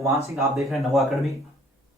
कुमान सिंह, आप देख रहे हैं Navo academy.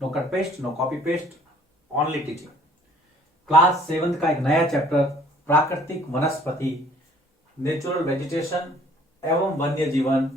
No cut paste, no copy paste, only teaching. Class 7 का एक नया चैप्टर प्राकृतिक वनस्पति, नेचुरल वेजिटेशन एवं वन्य जीवन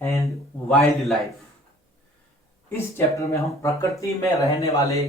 एंड वाइल्ड लाइफ। इस चैप्टर में हम प्रकृति में रहने वाले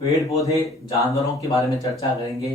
पेड़ पौधे जानवरों के बारे में चर्चा करेंगे।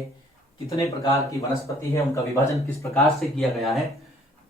कितने प्रकार की वनस्पति है, उनका विभाजन किस प्रकार से किया गया है,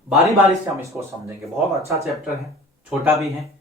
बारी बारी से हम इसको समझेंगे। बहुत अच्छा चैप्टर है, छोटा भी है,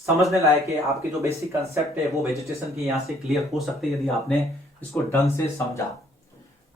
समझने लायक है। आपके जो बेसिक कंसेप्ट है वो वेजिटेशन की यहाँ से क्लियर हो सकते हैं यदि आपने इसको ढंग से समझा।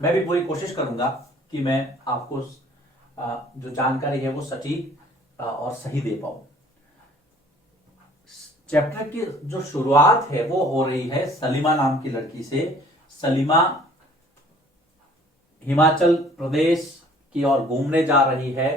मैं भी पूरी कोशिश करूंगा कि मैं आपको जो जानकारी है वो सटीक और सही दे पाऊं। चैप्टर की जो शुरुआत है वो हो रही है सलीमा नाम की लड़की से। सलीमा हिमाचल प्रदेश की ओर घूमने जा रही है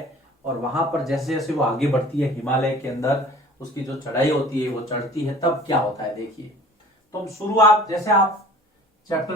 और वहां पर जैसे जैसे वो आगे बढ़ती है हिमालय के अंदर, उसकी जो चढ़ाई होती है वो चढ़ती है, तब क्या होता है देखिए। तो हम शुरुआत जैसे आप चैप्टर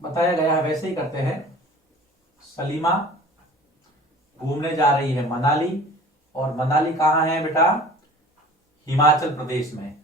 बताया गया है वैसे ही करते हैं। सलीमा घूमने जा रही है मनाली, और मनाली कहां है बेटा? हिमाचल प्रदेश में।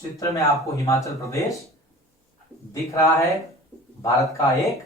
चित्र में आपको हिमाचल प्रदेश दिख रहा है, भारत का एक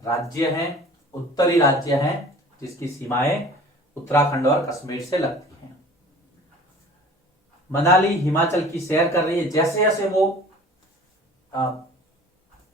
राज्य है, उत्तरी राज्य है, जिसकी सीमाएं उत्तराखंड और कश्मीर से लगती हैं। मनाली हिमाचल की सैर कर रही है। जैसे जैसे वो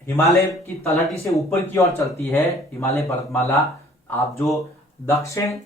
हिमालय की तलहटी से ऊपर की ओर चलती है, हिमालय पर्वतमाला, आप जो दक्षिण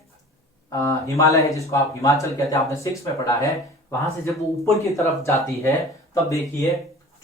हिमालय है जिसको आप हिमाचल कहते हैं, आपने 6 में पढ़ा है, वहां से जब वो ऊपर की तरफ जाती है तब देखिए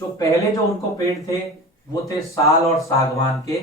जो पहले जो उनको पेड़ थे वो थे साल और सागवान के।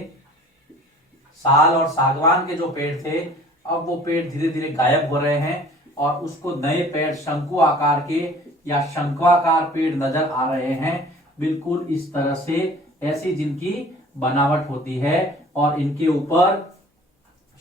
साल और सागवान के जो पेड़ थे, अब वो पेड़ धीरे धीरे गायब हो रहे हैं और उसको नए पेड़ शंकु आकार के या शंक्वाकार पेड़ नजर आ रहे हैं। बिल्कुल इस तरह से, ऐसी जिनकी बनावट होती है, और इनके ऊपर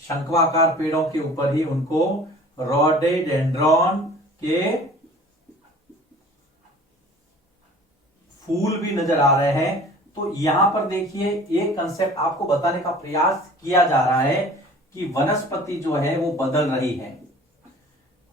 शंक्वाकार पेड़ों के ऊपर ही उनको रोडोडेंड्रॉन के फूल भी नजर आ रहे हैं। तो यहां पर देखिए एक कंसेप्ट आपको बताने का प्रयास किया जा रहा है कि वनस्पति जो है वो बदल रही है,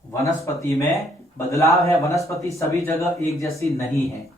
वनस्पति में बदलाव है, वनस्पति सभी जगह एक जैसी नहीं है।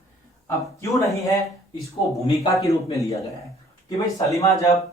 अब क्यों नहीं है, इसको भूमिका के रूप में लिया गया है कि भाई सलीमा जब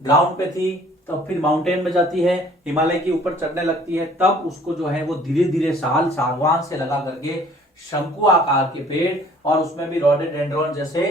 ग्राउंड पे थी तब फिर माउंटेन में जाती है, हिमालय के ऊपर चढ़ने लगती है, तब उसको जो है वो धीरे धीरे साल सागवान से लगा करके शंकु आकार के पेड़ और उसमें भी रोडोडेंड्रॉन जैसे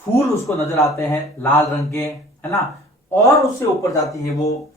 फूल उसको नजर आते हैं लाल रंग के, है ना। और उससे ऊपर जाती है वो,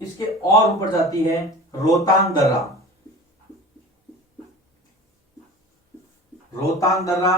इसके और ऊपर जाती है रोहतांग दर्रा। रोहतांग दर्रा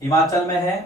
हिमाचल में है।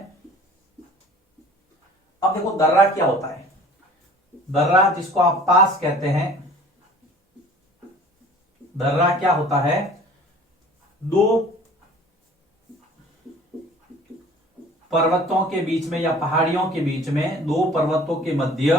अब देखो दर्रा क्या होता है। दर्रा जिसको आप पास कहते हैं, दर्रा क्या होता है? दो पर्वतों के बीच में या पहाड़ियों के बीच में, दो पर्वतों के मध्य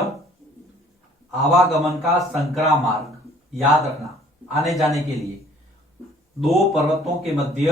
आवागमन का संकरा मार्ग। याद रखना, आने जाने के लिए दो पर्वतों के मध्य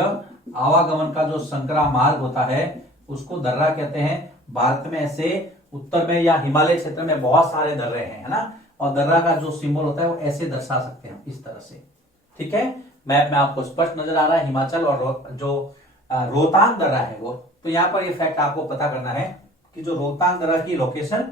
आवागमन का जो संकरा मार्ग होता है उसको दर्रा कहते हैं। भारत में ऐसे उत्तर में या हिमालय क्षेत्र में बहुत सारे दर्रे हैं, है ना, और दर्रा का जो सिंबल होता है वो ऐसे दर्शा सकते हैं इस तरह से। ठीक है, मैप में आपको स्पष्ट नजर आ रहा है हिमाचल और जो रोहतांग दर्रा है वो। तो यहां पर ये फैक्ट आपको पता करना है कि जो रोहतांग दर्रा की लोकेशन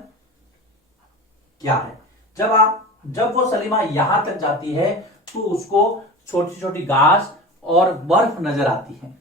क्या है। जब वो सलीमा यहां तक जाती है तो उसको छोटी छोटी घास और बर्फ नजर आती है,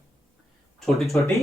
छोटी छोटी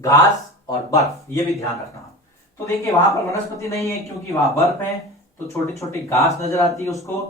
घास और बर्फ, ये भी ध्यान रखना। तो देखिए वहां पर वनस्पति नहीं है क्योंकि वहां बर्फ है, तो छोटी छोटी घास नजर आती है उसको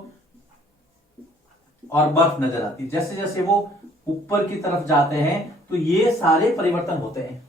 और बर्फ नजर आती है। जैसे जैसे वो ऊपर की तरफ जाते हैं तो ये सारे परिवर्तन होते हैं।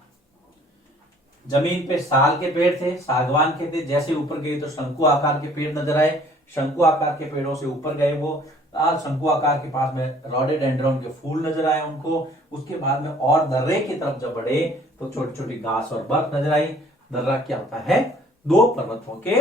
जमीन पे साल के पेड़ थे, सागवान के थे, जैसे ऊपर गए तो शंकु आकार के पेड़ नजर आए, शंकु आकार के पेड़ों से ऊपर गए वो शंकु आकार के पास में रोडोडेंड्रॉन के फूल नजर आए उनको। उसके बाद में और दर्रे की तरफ जब बढ़े तो छोटी छोटी घास और बर्फ नजर आई। दर्रा क्या होता है? दो पर्वतों के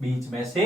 बीच में से,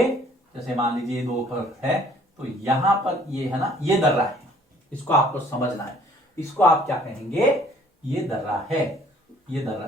जैसे मान लीजिए दो पर्वत है तो यहां पर ये है ना, ये दर्रा है, इसको आपको समझना है। इसको आप क्या कहेंगे? ये दर्रा है, ये दर्रा।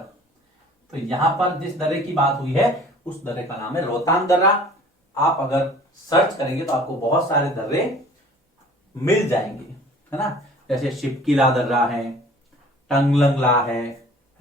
तो यहां पर जिस दर्रे की बात हुई है उस दर्रे का नाम है रोहतांग दर्रा। आप अगर सर्च करेंगे तो आपको बहुत सारे दर्रे मिल जाएंगे, है ना। जैसे शिपकीला दर्रा है, टंगलंगला है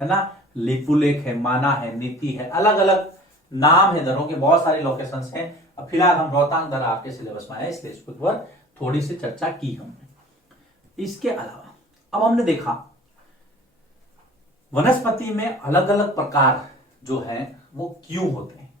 ना, लिपुलेख है, माना है, नीति है, अलग अलग नाम है दर्रों के, बहुत सारे लोकेशंस हैं। अब फिलहाल हम रोहतांग दर्रा आपके सिलेबस में आया, इसलिए इसके ऊपर थोड़ी सी चर्चा की हमने। इसके अलावा अब हमने देखा वनस्पति में अलग अलग प्रकार जो है वो क्यों होते हैं।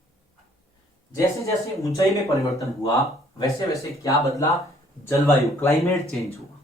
जैसे जैसे ऊंचाई में परिवर्तन हुआ वैसे वैसे क्या बदला, जलवायु, क्लाइमेट चेंज हुआ,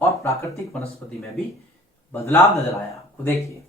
और प्राकृतिक वनस्पति में भी बदलाव नजर आया आपको। देखिए,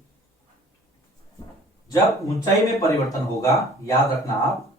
जब ऊंचाई में परिवर्तन होगा, याद रखना आप,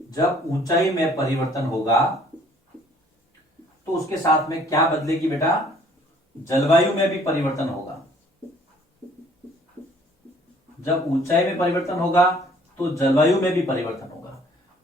जब ऊंचाई में परिवर्तन होगा तो उसके साथ में क्या बदलेगी बेटा, जलवायु में भी परिवर्तन होगा। जब ऊंचाई में परिवर्तन होगा तो जलवायु में भी परिवर्तन होगा।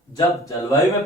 जब जलवायु में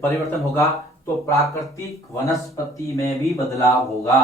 परिवर्तन होगा तो प्राकृतिक वनस्पति में भी बदलाव होगा।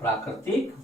प्राकृतिक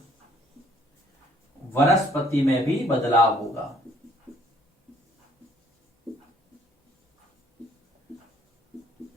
वनस्पति में भी बदलाव होगा।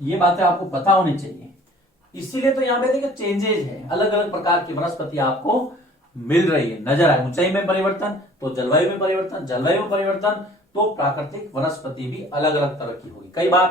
ये बातें आपको पता होनी चाहिए। इसीलिए तो यहां पे देखिए चेंजेज है, अलग अलग प्रकार की वनस्पति आपको मिल रही है, नजर आए। ऊंचाई में परिवर्तन तो जलवायु में परिवर्तन, जलवायु में परिवर्तन तो प्राकृतिक वनस्पति भी अलग अलग तरह की होगी। कई बार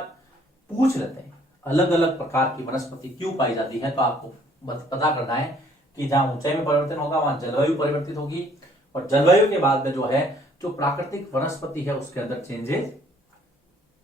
पूछ लेते हैं अलग अलग प्रकार की वनस्पति क्यों पाई जाती है, तो आपको पता करना है कि जहां ऊंचाई में परिवर्तन होगा वहां जलवायु परिवर्तित होगी, और जलवायु के बाद में जो है जो प्राकृतिक वनस्पति है उसके अंदर चेंजेस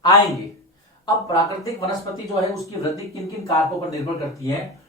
आएंगे। अब प्राकृतिक वनस्पति जो है उसकी वृद्धि किन किन कारकों पर निर्भर करती है,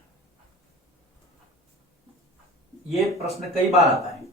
ये प्रश्न कई बार आता है।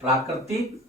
प्राकृतिक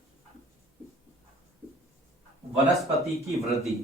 वनस्पति की वृद्धि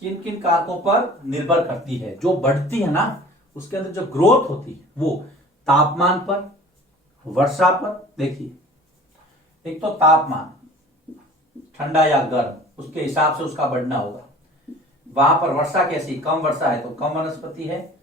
किन किन कारकों पर निर्भर करती है, जो बढ़ती है ना उसके अंदर जो ग्रोथ होती है वो तापमान पर, वर्षा पर। देखिए, एक तो तापमान, ठंडा या गर्म, उसके हिसाब से उसका बढ़ना होगा। वहां पर वर्षा कैसी, कम वर्षा है तो कम वनस्पति है,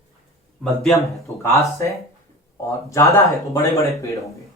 मध्यम है तो घास है, और ज्यादा है तो बड़े बड़े पेड़ होंगे।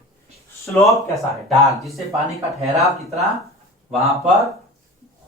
स्लोप कैसा है, डार्क, जिससे पानी का ठहराव कितना वहां पर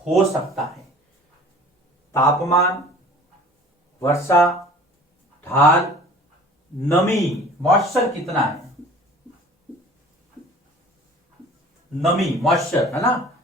हो सकता है। तापमान, वर्षा, ढाल, नमी, मॉइस्चर कितना है, नमी, मॉइस्चर, है ना।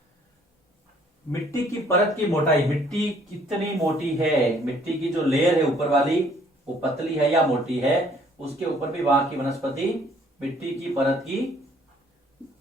मिट्टी की परत की मोटाई, मिट्टी कितनी मोटी है, मिट्टी की जो लेयर है ऊपर वाली वो पतली है या मोटी है, उसके ऊपर भी वहां की वनस्पति, मिट्टी की परत की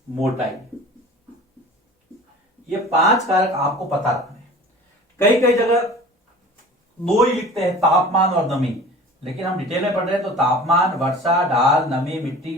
मोटाई। ये 5 कारक आपको पता रखने हैं। कई कई जगह 2 ही लिखते हैं, तापमान और नमी, लेकिन हम डिटेल में पढ़ रहे हैं तो तापमान, वर्षा, ढाल, नमी, मिट्टी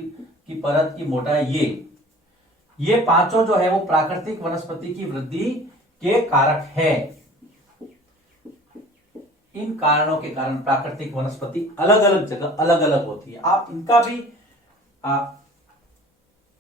की परत की मोटाई, ये पांचों जो है वो प्राकृतिक वनस्पति की वृद्धि के कारक है। इन कारणों के कारण प्राकृतिक वनस्पति अलग अलग जगह अलग अलग होती है। आप इनका भी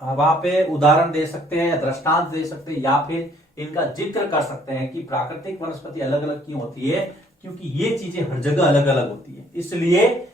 वहां पे उदाहरण दे सकते हैं, दृष्टांत दे सकते हैं, या फिर इनका जिक्र कर सकते हैं कि प्राकृतिक वनस्पति अलग अलग क्यों होती है, क्योंकि ये चीजें हर जगह अलग अलग होती है। इसलिए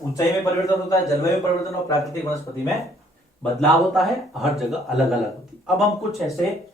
ऊंचाई में परिवर्तन होता है, जलवायु परिवर्तन और प्राकृतिक वनस्पति में बदलाव होता है, हर जगह अलग अलग होती है। अब हम कुछ ऐसे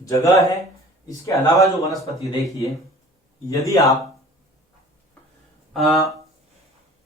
जगह है, इसके अलावा जो वनस्पति देखिए, यदि आप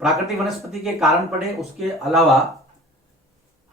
प्राकृतिक वनस्पति के कारण पढ़े, उसके अलावा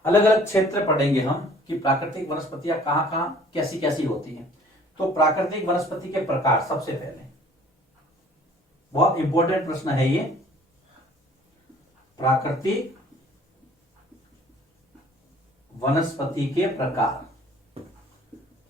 अलग अलग क्षेत्र पढ़ेंगे हम कि प्राकृतिक वनस्पतियां कहां कहां कैसी कैसी होती हैं। तो प्राकृतिक वनस्पति के प्रकार, सबसे पहले बहुत इंपॉर्टेंट प्रश्न है ये, प्राकृतिक वनस्पति के प्रकार।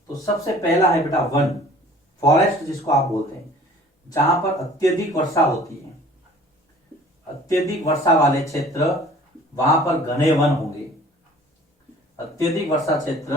तो सबसे पहला है बेटा वन, फॉरेस्ट जिसको आप बोलते हैं, जहां पर अत्यधिक वर्षा होती है। अत्यधिक वर्षा वाले क्षेत्र, वहां पर घने वन होंगे। अत्यधिक वर्षा क्षेत्र,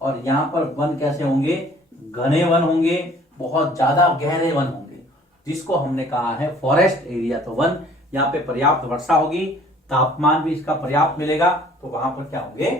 और यहां पर वन कैसे होंगे, घने वन होंगे, बहुत ज्यादा गहरे वन होंगे, जिसको हमने कहा है फॉरेस्ट एरिया। तो वन, यहाँ पे पर्याप्त वर्षा होगी, तापमान भी इसका पर्याप्त मिलेगा, तो वहां पर क्या होंगे,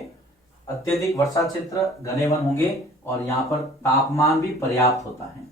अत्यधिक वर्षा क्षेत्र, घने वन होंगे, और यहां पर तापमान भी पर्याप्त होता है।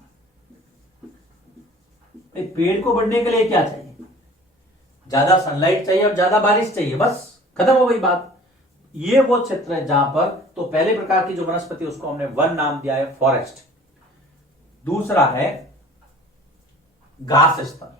एक पेड़ को बढ़ने के लिए क्या चाहिए, ज्यादा सनलाइट चाहिए और ज्यादा बारिश चाहिए, बस खत्म हो गई बात। ये वो क्षेत्र है जहां पर, तो पहले प्रकार की जो वनस्पति उसको हमने वन नाम दिया है, फॉरेस्ट। दूसरा है घास स्थल,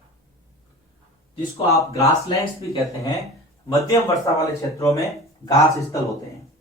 जिसको आप ग्रासलैंड्स भी कहते हैं। मध्यम वर्षा वाले क्षेत्रों में घास स्थल होते हैं,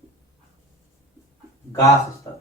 घास स्थल।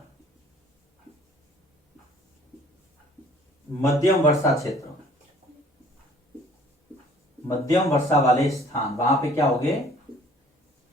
मध्यम वर्षा क्षेत्र, मध्यम वर्षा वाले स्थान, वहां पे क्या होंगे,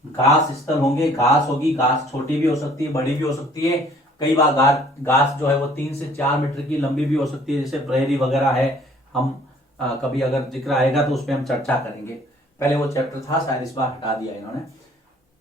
घास स्थल होंगे। घास होगी, घास छोटी भी हो सकती है, बड़ी भी हो सकती है। कई बार घास जो है वो 3 से 4 मीटर की लंबी भी हो सकती है, जैसे प्रेरी वगैरह है। हम कभी अगर जिक्र आएगा तो उस पर हम चर्चा करेंगे। पहले वो चैप्टर था, शायद इस बार हटा दिया इन्होंने।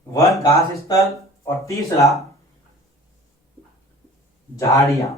वन, घास स्थल, और तीसरा झाड़ियां।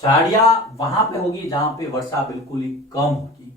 झाड़ियां वहां पे होगी जहां पे वर्षा बिल्कुल ही कम होगी।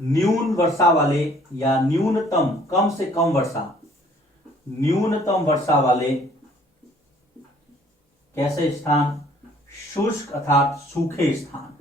न्यून वर्षा वाले या न्यूनतम, कम से कम वर्षा, न्यूनतम वर्षा वाले कैसे स्थान, शुष्क अर्थात सूखे स्थान,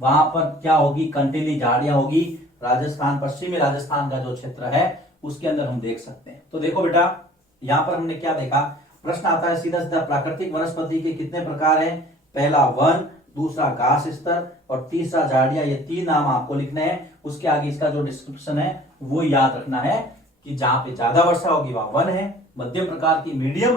वहां पर क्या होगी, कंटीली झाड़ियां होगी। राजस्थान, पश्चिमी राजस्थान का जो क्षेत्र है उसके अंदर हम देख सकते हैं। तो देखो बेटा, यहां पर हमने क्या देखा, प्रश्न आता है सीधा सीधा, प्राकृतिक वनस्पति के कितने प्रकार हैं? पहला वन, दूसरा घास स्तर, और तीसरा झाड़ियां। ये 3 नाम आपको लिखने हैं। उसके आगे इसका जो डिस्क्रिप्शन है वो याद रखना है कि जहां पे ज्यादा वर्षा होगी वहां वन है, मध्यम प्रकार की मीडियम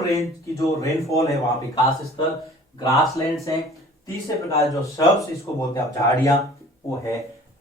रेंज की जो रेनफॉल है वहां पे घास स्तर, ग्रासलैंड्स है। तीसरे प्रकार जो शब्द इसको बोलते हैं आप झाड़ियां, वो है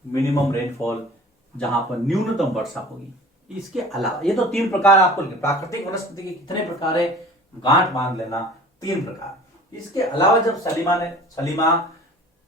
मिनिमम रेनफॉल, जहां पर न्यूनतम वर्षा होगी। इसके अलावा ये तो 3 प्रकार आपको लिखे। प्राकृतिक वनस्पति के कितने प्रकार है, गांठ बांध लेना, 3 प्रकार। इसके अलावा जब सलीमा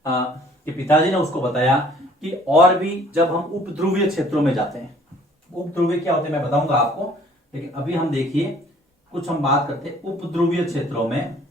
के पिताजी ने उसको बताया कि और भी, जब हम उपध्रुवीय क्षेत्रों में जाते हैं, उपध्रुवीय क्या होते हैं मैं बताऊंगा आपको, लेकिन अभी हम देखिए कुछ हम बात करते हैं उपध्रुवीय क्षेत्रों में।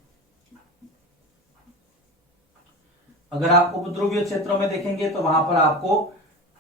अगर आप उपध्रुवीय क्षेत्रों में देखेंगे तो वहां पर आपको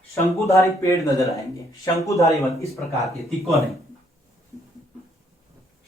शंकुधारी पेड़ नजर आएंगे। शंकुधारी वन इस प्रकार के, तिकोने,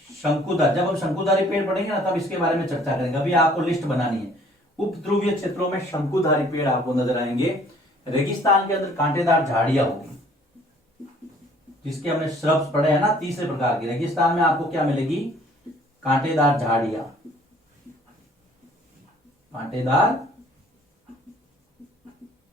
शंकुधारी। जब हम शंकुधारी पेड़ पढ़ेंगे ना तब इसके बारे में चर्चा करेंगे, अभी आपको लिस्ट बनानी है। उपध्रुवीय क्षेत्रों में शंकुधारी पेड़ आपको नजर आएंगे। रेगिस्तान के अंदर कांटेदार झाड़ियां होगी, जिसके हमने श्रब्स पढ़े हैं ना, तीसरे प्रकार की। रेगिस्तान में आपको क्या मिलेगी, कांटेदार झाड़ियां, कांटेदार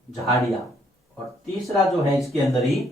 झाड़ियां। और तीसरा जो है इसके अंदर ही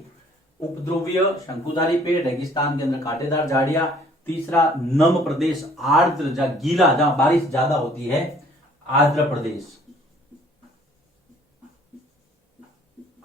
उपध्रुवीय शंकुधारी पेड़, रेगिस्तान के अंदर कांटेदार झाड़ियां। तीसरा नम प्रदेश, आर्द्र जहां गीला, जहां बारिश ज्यादा होती है, आर्द्र प्रदेश।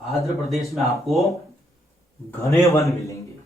आर्द्र प्रदेश में आपको घने वन मिलेंगे।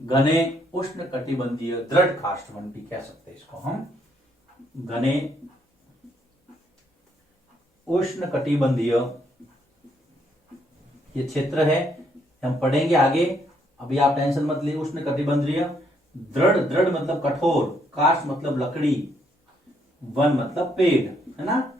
घने उष्ण कटिबंधीय दृढ़ काष्ठ वन भी कह सकते हैं इसको हम, घने उष्ण कटिबंधीय ये क्षेत्र है, हम पढ़ेंगे आगे। अभी आप टेंशन मत लिए। उष्ण कटिबंधीय, दृढ़, दृढ़ मतलब कठोर, काष्ठ मतलब लकड़ी, वन मतलब पेड़, है ना,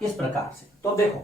इस प्रकार से। तो देखो,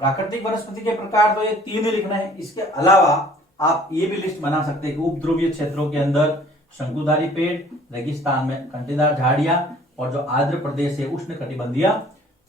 प्राकृतिक वनस्पति के प्रकार तो ये 3 ही लिखना है। इसके अलावा आप ये भी लिस्ट बना सकते हैं कि उपध्रुवीय क्षेत्रों के अंदर शंकुधारी पेड़, रेगिस्तान में कंटेदार झाड़ियां, और जो आर्द्र प्रदेश है उष्ण कटिबंधीय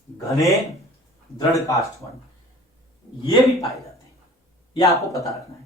घने दृढ़ काष्ठ वन, ये भी पाए जाते हैं। ये आपको पता रखना है।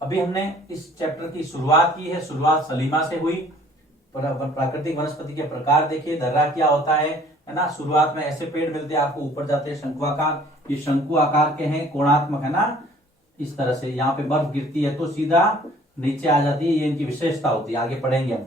अभी हमने इस चैप्टर की शुरुआत की है, शुरुआत सलीमा से हुई। प्राकृतिक वनस्पति के प्रकार देखिए, दर्रा क्या होता है ना। शुरुआत में ऐसे पेड़ मिलते हैं आपको, ऊपर जाते हैं शंकुआकार, ये शंकु आकार के हैं, कोणात्मक है ना, इस तरह से। यहाँ पे बर्फ गिरती है तो सीधा नीचे आ जाती है, ये इनकी विशेषता होती है, आगे पढ़ेंगे हम।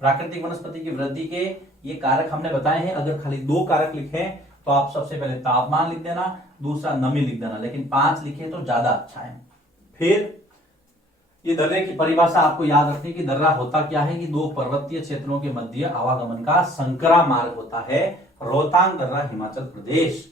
प्राकृतिक वनस्पति की वृद्धि के ये कारक हमने बताए हैं। अगर खाली 2 कारक लिखे तो आप सबसे पहले तापमान लिख देना, दूसरा नमी लिख देना, लेकिन 5 लिखे तो ज्यादा अच्छा है। फिर ये दर्रे की परिभाषा आपको याद रखनी कि दर्रा होता क्या है कि 2 पर्वतीय क्षेत्रों के मध्य आवागमन का संकरा मार्ग होता है। रोहतांग दर्रा, हिमाचल प्रदेश,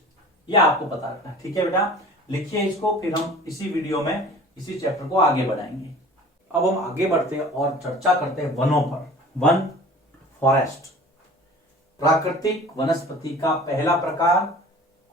ये आपको पता रखना है। ठीक है बेटा, लिखिए इसको, फिर हम इसी वीडियो में इसी चैप्टर को आगे बढ़ाएंगे। अब हम आगे बढ़ते हैं और चर्चा करते हैं वनों पर। वन, फॉरेस्ट, प्राकृतिक वनस्पति का पहला प्रकार,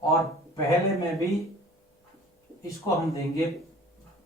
और पहले में भी इसको हम देंगे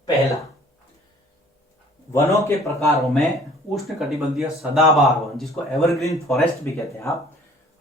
पहला। वनों के प्रकारों में उष्ण कटिबंधीय सदाबहार वन, जिसको एवरग्रीन फॉरेस्ट भी कहते हैं आप,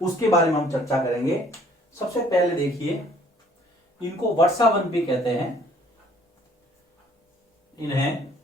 उसके बारे में हम चर्चा करेंगे। सबसे पहले देखिए, इनको वर्षा वन भी कहते हैं। इन्हें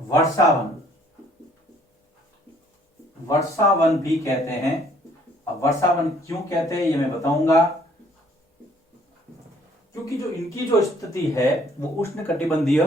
वर्षावन, वर्षावन भी कहते हैं। अब वर्षावन क्यों कहते हैं ये मैं बताऊंगा, क्योंकि जो इनकी जो स्थिति है वो उष्ण कटिबंधीय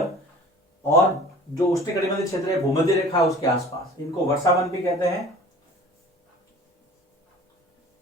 और जो उष्ण कटिबंधीय क्षेत्र है भूमध्य रेखा उसके आसपास, इनको वर्षावन भी कहते हैं।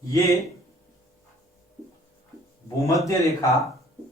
ये भूमध्य रेखा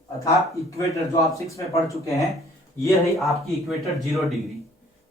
अर्थात इक्वेटर जो आप 6 में पढ़ चुके हैं, ये है आपकी इक्वेटर 0 डिग्री,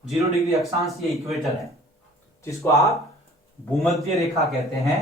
0 डिग्री अक्षांश ये इक्वेटर है जिसको आप भूमध्य रेखा कहते हैं।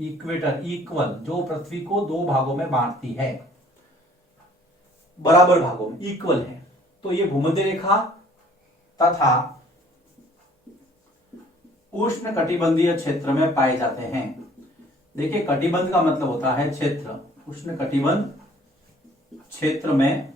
इक्वेटर इक्वल, जो पृथ्वी को 2 भागों में बांटती है, बराबर भागों में इक्वल है, तो ये भूमध्य रेखा तथा उष्ण कटिबंधीय क्षेत्र में पाए जाते हैं। देखिए कटिबंध का मतलब होता है क्षेत्र, उष्ण कटिबंध क्षेत्र में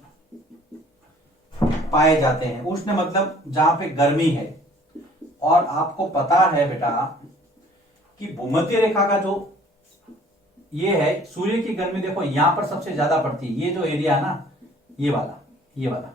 पाए जाते हैं। उष्ण मतलब जहां पे गर्मी है, और आपको पता है बेटा कि भूमध्य रेखा का जो ये है, सूर्य की गर्मी देखो यहां पर सबसे ज्यादा पड़ती है, ये जो एरिया है ना, ये वाला,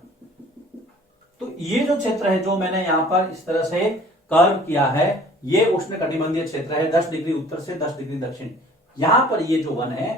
तो ये जो क्षेत्र है जो मैंने यहां पर इस तरह से कर्व किया है, ये उष्ण कटिबंधीय क्षेत्र है, 10 डिग्री उत्तर से 10 डिग्री दक्षिण। यहां पर ये जो वन है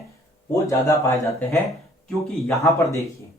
वो ज्यादा पाए जाते हैं, क्योंकि यहां पर देखिए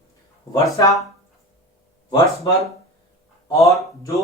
वर्षा, वर्ष भर और जो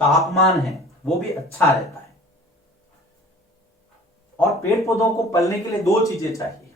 तापमान है वो भी अच्छा रहता है। और पेड़ पौधों को पलने के लिए 2 चीजें चाहिए,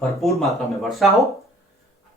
भरपूर मात्रा में वर्षा हो,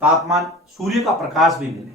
तापमान, सूर्य का प्रकाश भी मिले।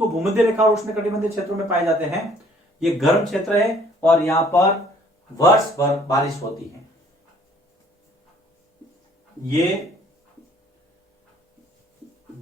तो भूमध्य रेखा और उष्ण कटिबंधीय क्षेत्रों में पाए जाते हैं। ये गर्म क्षेत्र है और यहां पर वर्ष भर बारिश होती है। ये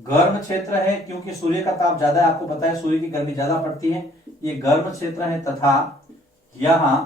गर्म क्षेत्र है क्योंकि सूर्य का ताप ज्यादा है, आपको पता है सूर्य की गर्मी ज्यादा पड़ती है, ये गर्म क्षेत्र है तथा यहां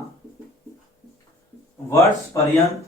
वर्ष पर्यंत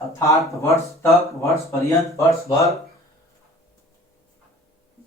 अर्थात वर्ष तक, वर्ष पर्यंत, वर्ष भर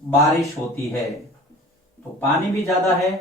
बारिश होती है। तो पानी भी ज्यादा है,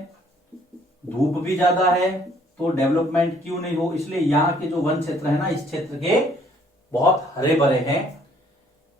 धूप भी ज्यादा है, तो डेवलपमेंट क्यों नहीं हो, इसलिए यहाँ के जो वन क्षेत्र है ना, इस क्षेत्र के बहुत हरे भरे हैं।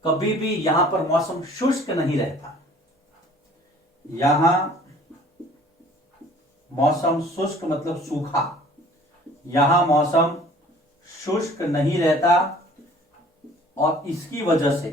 कभी भी यहां पर मौसम शुष्क नहीं रहता, यहां मौसम शुष्क मतलब सूखा, यहां मौसम शुष्क नहीं रहता। और इसकी वजह से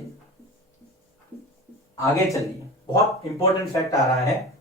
आगे चलिए, बहुत इंपॉर्टेंट फैक्ट आ रहा है,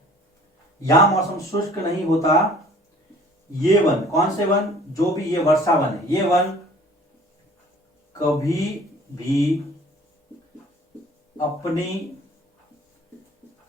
यहां मौसम शुष्क नहीं होता। ये वन, कौन से वन, जो भी ये वर्षा वन है, ये वन कभी भी अपनी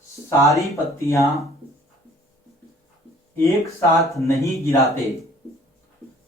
सारी पत्तियां एक साथ नहीं गिराते,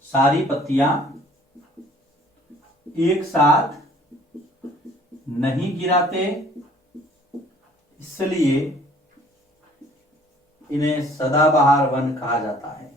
सारी पत्तियां एक साथ नहीं गिराते, इसलिए इन्हें सदाबहार वन कहा जाता है।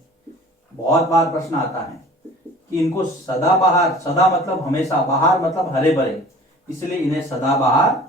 बहुत बार प्रश्न आता है कि इनको सदाबहार, सदा मतलब हमेशा, बहार मतलब हरे भरे, इसलिए इन्हें सदाबहार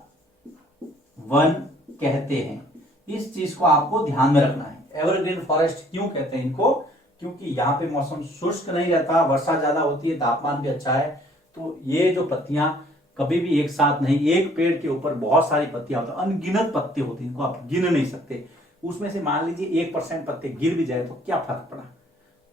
वन कहते हैं। इस चीज को आपको ध्यान में रखना है। एवरग्रीन फॉरेस्ट क्यों कहते हैं इनको, क्योंकि यहाँ पे मौसम शुष्क नहीं रहता, वर्षा ज्यादा होती है, तापमान भी अच्छा है, तो ये जो पत्तियां कभी भी एक साथ नहीं, एक पेड़ के ऊपर बहुत सारी पत्तियां होती हैं, अनगिनत पत्ते होती हैं, इनको आप गिन नहीं सकते। उसमें से मान लीजिए 1% पत्ते गिर भी जाए तो क्या फर्क पड़ा,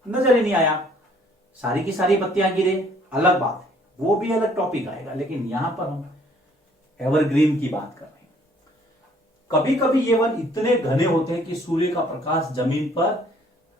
नजर ही नहीं आया। सारी की सारी पत्तियां गिरे अलग बात है, वो भी अलग टॉपिक आएगा, लेकिन यहां पर हम एवरग्रीन की बात कर रहे हैं। कभी कभी ये वन इतने घने होते हैं कि सूर्य का प्रकाश जमीन पर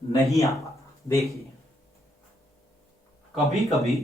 नहीं आ पाता। देखिए कभी कभी,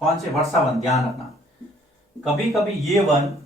कौन से, वर्षा वन, ध्यान रखना, कभी कभी ये वन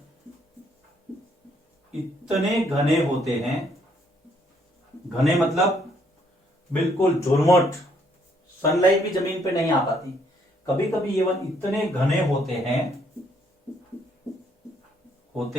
इतने घने होते हैं, घने मतलब बिल्कुल झुरमुट, सनलाइट भी जमीन पे नहीं आ पाती। कभी कभी ये वन इतने घने होते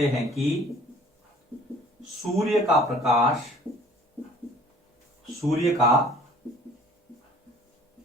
हैं कि सूर्य का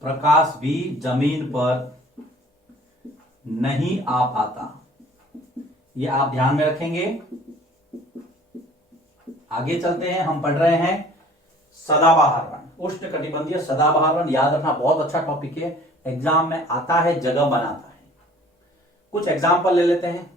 प्रकाश भी जमीन पर नहीं आ पाता। ये आप ध्यान में रखेंगे। आगे चलते हैं, हम पढ़ रहे हैं सदाबहार वन, उष्ण कटिबंधीय सदाबहार वन। याद रखना, बहुत अच्छा टॉपिक है, एग्जाम में आता है, जगह बनाता है। कुछ एग्जाम्पल ले लेते हैं,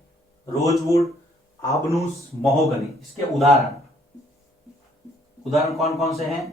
रोजवुड, आबनूस, महोगनी, इसके उदाहरण उदाहरण कौन कौन से हैं?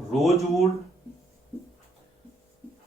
रोजवुड,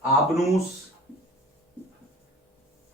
आबनूस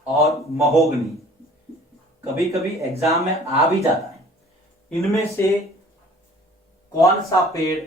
और महोगनी। कभी कभी एग्जाम में आ भी जाता है। इनमें से कौन सा पेड़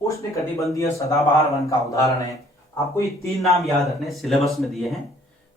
उष्णकटिबंधीय सदाबहार वन का उदाहरण है? आपको ये 3 नाम याद रखने, सिलेबस में दिए हैं।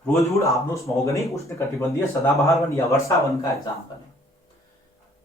रोजवुड, आबनूस, महोगनी उष्णकटिबंधीय सदाबहार वन या वर्षा वन का एग्जाम्पल है।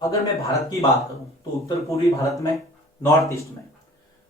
अगर मैं भारत की बात करूं तो उत्तर पूर्वी भारत में, नॉर्थ ईस्ट में,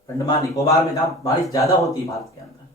अंडमान निकोबार में जहां बारिश ज्यादा होती है भारत के अंदर,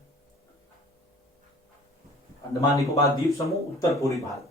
अंडमान निकोबार द्वीप समूह, उत्तर पूर्वी भारत।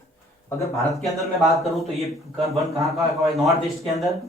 अगर भारत के अंदर मैं बात करूं तो ये वन कहां का है? नॉर्थ ईस्ट के अंदर,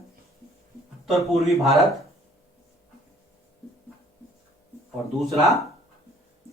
उत्तर पूर्वी भारत, और दूसरा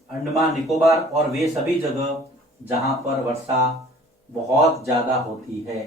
अंडमान निकोबार, और वे सभी जगह जहां पर वर्षा बहुत ज्यादा होती है।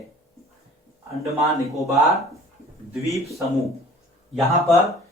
अंडमान निकोबार द्वीप समूह, यहां पर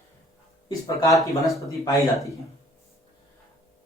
इस प्रकार की वनस्पति पाई जाती है।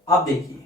अब देखिए,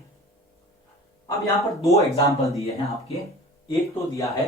अब यहां पर 2 एग्जाम्पल दिए हैं आपके। एक तो दिया है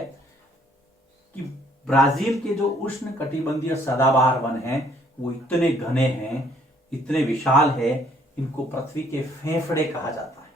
कि ब्राजील के जो उष्ण कटिबंधीय सदाबहार वन हैं वो इतने घने हैं, इतने विशाल है, इनको पृथ्वी के फेफड़े कहा जाता है,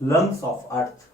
लंग्स ऑफ अर्थ।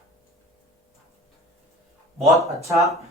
बहुत अच्छा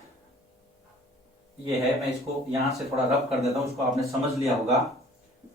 ये है, मैं इसको यहां से थोड़ा रब कर देता हूं, इसको आपने समझ लिया होगा।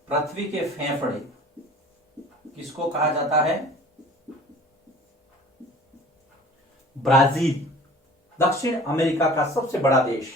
पृथ्वी के फेफड़े किसको कहा जाता है? ब्राजील, दक्षिण अमेरिका का सबसे बड़ा देश।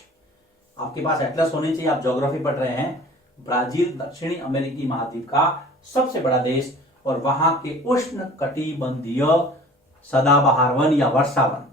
आपके पास एटलस होनी चाहिए, आप ज्योग्राफी पढ़ रहे हैं। ब्राजील दक्षिणी अमेरिकी महाद्वीप का सबसे बड़ा देश, और वहां के उष्ण कटिबंधीय सदाबहार वन या वर्षा वन,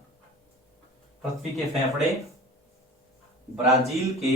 पृथ्वी के फेफड़े, ब्राजील के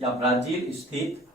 या ब्राजील स्थित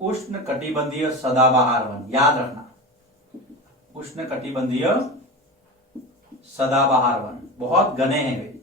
उष्ण कटिबंधीय सदाबहार वन, याद रखना, उष्ण कटिबंधीय सदाबहार वन। बहुत घने हैं वे,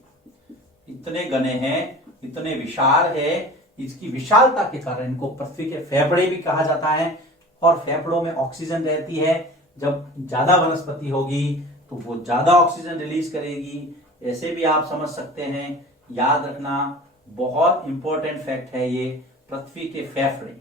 इतने घने हैं, इतने विशाल है, इसकी विशालता के कारण इनको पृथ्वी के फेफड़े भी कहा जाता है। और फेफड़ों में ऑक्सीजन रहती है, जब ज्यादा वनस्पति होगी तो वो ज्यादा ऑक्सीजन रिलीज करेगी। ऐसे भी आप समझ सकते हैं, याद रखना, बहुत इंपॉर्टेंट फैक्ट है ये, पृथ्वी के फेफड़े।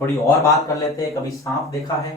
थोड़ी और बात कर लेते हैं। कभी सांप देखा है?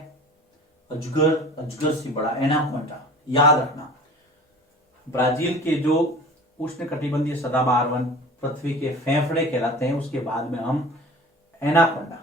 अजगर, अजगर से बड़ा एनाकोंडा, याद रखना। ब्राजील के जो उष्ण कटिबंधीय सदाबहार वन पृथ्वी के फेफड़े कहलाते हैं, उसके बाद में हम एनाकोंडा,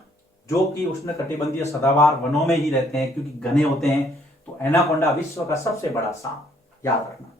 जो कि उष्ण कटिबंधीय सदाबहार वनों में ही रहते हैं क्योंकि घने होते हैं, तो एनाकोंडा विश्व का सबसे बड़ा सांप, याद रखना।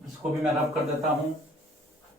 इसको भी मैं रब कर देता हूं।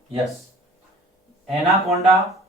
यस, एनाकोंडा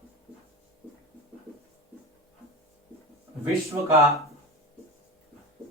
विश्व का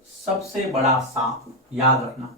सबसे बड़ा सांप, याद रखना,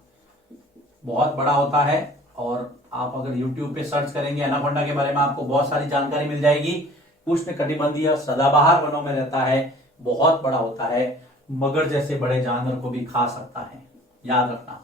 बहुत बड़ा होता है। और आप अगर YouTube पे सर्च करेंगे एनाकोंडा के बारे में, आपको बहुत सारी जानकारी मिल जाएगी। उष्ण कटिबंधीय सदाबहार वनों में रहता है, बहुत बड़ा होता है, मगर जैसे बड़े जानवर को भी खा सकता है, याद रखना।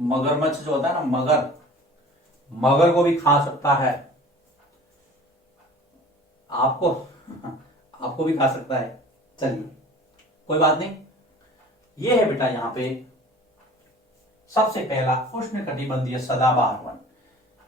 मगरमच्छ जो होता है ना, मगर को भी खा सकता है, आपको भी खा सकता है। चलिए, कोई बात नहीं। ये है बेटा यहां पे सबसे पहला उष्ण कटिबंधीय सदाबहार वन,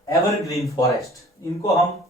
एवरग्रीन फॉरेस्ट। इनको हम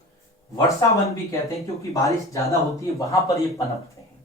वर्षा वन भी कहते हैं क्योंकि बारिश ज्यादा होती है, वहां पर ये पनपते हैं।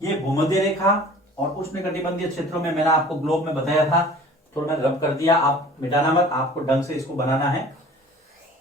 ये भूमध्य रेखा और उष्ण कटिबंधीय क्षेत्रों में, मैंने आपको ग्लोब में बताया था, थोड़ा मैंने रब कर दिया, आप मिटाना मत, आपको ढंग से इसको बनाना है।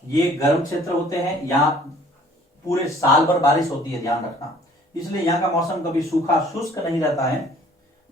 ये गर्म क्षेत्र होते हैं, यहाँ पूरे साल भर बारिश होती है, ध्यान रखना, इसलिए यहाँ का मौसम कभी सूखा शुष्क नहीं रहता है।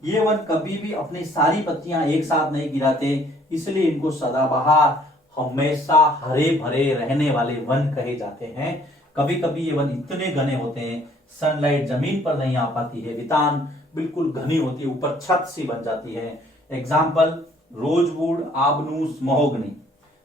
ये वन कभी भी अपनी सारी पत्तियां एक साथ नहीं गिराते, इसलिए इनको सदाबहार, हमेशा हरे भरे रहने वाले वन कहे जाते हैं। कभी कभी ये वन इतने घने होते हैं, सनलाइट जमीन पर नहीं आ पाती है, वितान बिल्कुल घनी होती है, ऊपर छत सी बन जाती है। एग्जाम्पल, रोजवुड, आबनूस, महोगनी।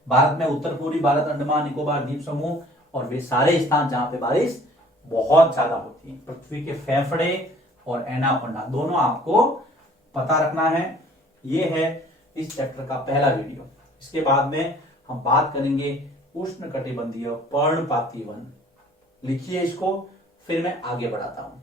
भारत में उत्तर पूर्वी भारत, अंडमान निकोबार द्वीप समूह, और वे सारे स्थान जहां पे बारिश बहुत ज्यादा होती है। पृथ्वी के फेफड़े और एनाकोंडा दोनों आपको पता रखना है। ये है इस चैप्टर का पहला वीडियो। इसके बाद में हम बात करेंगे उष्ण कटिबंधीय पर्णपाती वन। लिखिए इसको, फिर मैं आगे बढ़ाता हूं।